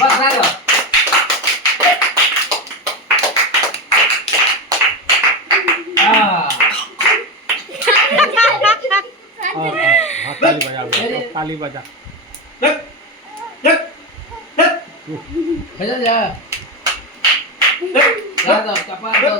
बस राहिलं. ताली बजा ताली बजा ह्याच्यात या. जा, कपाळ जा.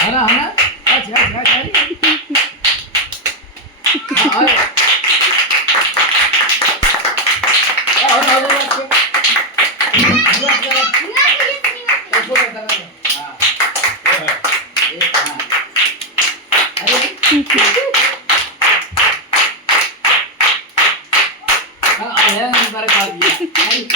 हा ना. अच्छा.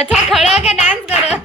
अच्छा खड़े होके डांस करो.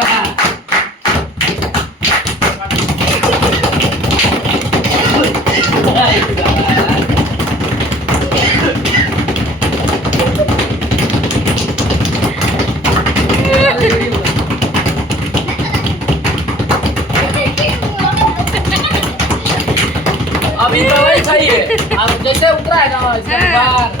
अब इतना वही चाहिए. अब जैसे उतरा है ना वैसे बाहर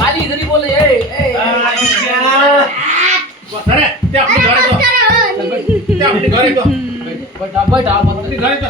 खाली इधर ही बोले ए अरे ते अपने घरे तो ते अपने घरे तो बैठ आप अपने घरे तो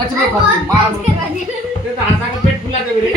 नच में कर मार ते तो हंसा के पेट फुला दे रे